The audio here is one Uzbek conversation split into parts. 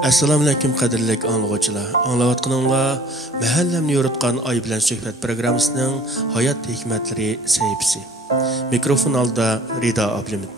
Assalamu alaykum qadrlik anglag'uvchilar. Anglayotganinglar mahallamni yoritgan Oy bilan suhbat programmasining hayot hikmatlari sahifasi. Mikrofon oldida Rida Ablimit.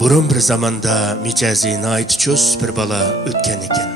Burun bir zamanda mijazi nihoyat chus bir bola o'tgan ekan.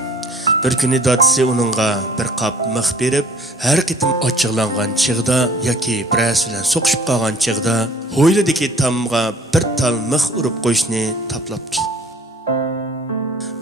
Bir kuni dadisi uningga bir qop mix berib, har qitim ochiqlangan chig'da yoki biras bilan so'qishib qolgan chig'da ho'ylidagi tamga bir tal mix urib qo'yishni taplabdi.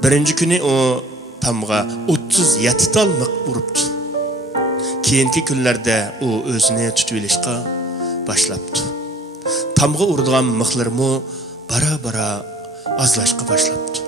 Birinchi kuni u tamga 37 tal mix uribdi. Keyingi kunlarda u o'zini tutib olishga boshlabdi. Tamga uradigan mixlarmi bara-bara azlashga boshlabdi.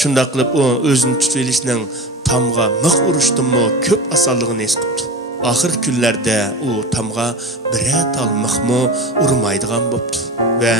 Shunda qilib u o'zini tutib olishning tamga mix urishdanmi ko'p osonligini his qildi. Oxir kunlarda u tamga biror tal mixmi urmaydigan bo'ldi va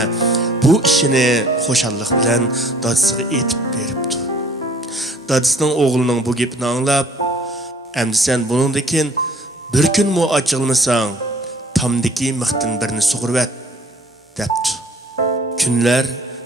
bu ishini xo'shallik bilan dadisiga aytib beribdi. Dadisining o'g'lining bu gapini anglab, "Endi sen buningdan keyin bir kunmi ochilmasang, tamdagi mixdan birini sug'urib et" debdi. Kunlar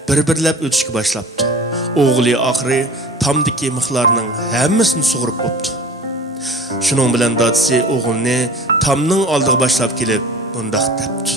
bir-birlab o'tishga boshlabdi. O'g'li oxiri tamdagi mixlarning hammasini sug'urib bo'ldi. Shuning bilan dadisi o'g'ilni tamning oldiga boshlab kelib, bundoq debdi: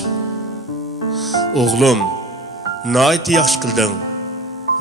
"O'g'lim, nihoyat yaxshi qilding.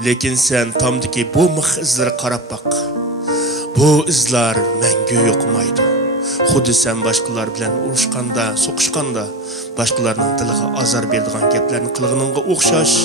Lekin sen tamdagi bu mix izlari qarab baq. Bu izlar mangu yo'qmaydi. Xuddi sen boshqalar bilan urushganda, so'qishganda, boshqalarning diliga azor beradigan gaplarni qilganingga o'xshash.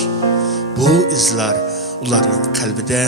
Bu izlar ularning qalbida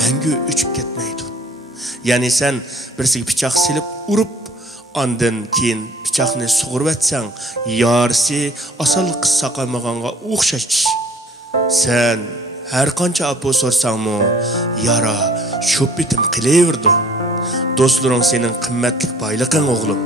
mangu o'chib ketmaydi. Ya'ni sen birisiga pichoq silib urib, ondan keyin pichoqni sug'urib atsang, yorisi osonlik saqamaganga o'xshash ish. Sen har qancha apo so'rsangmi, yara shu bitim qilaverdi. Do'stlaring sening qimmatli boyliging o'g'lim.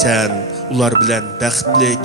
Sen ular bilan baxtlik,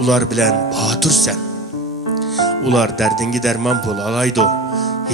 ular bilan botursan. Ular dardingga darmon bo'la oladi.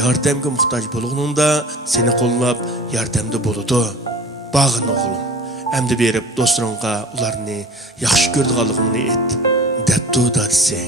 Yordamga muhtoj bo'lganingda seni qo'llab yordamda bo'ladi. Bag'in o'g'lim. Endi berib do'stlaringga ularni yaxshi ko'rganligingni ayt" debdi dadisi.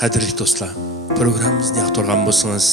Qadrli do'stlar, programmamizni yoqtirgan bo'lsangiz,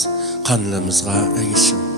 qanalimizga ergashing.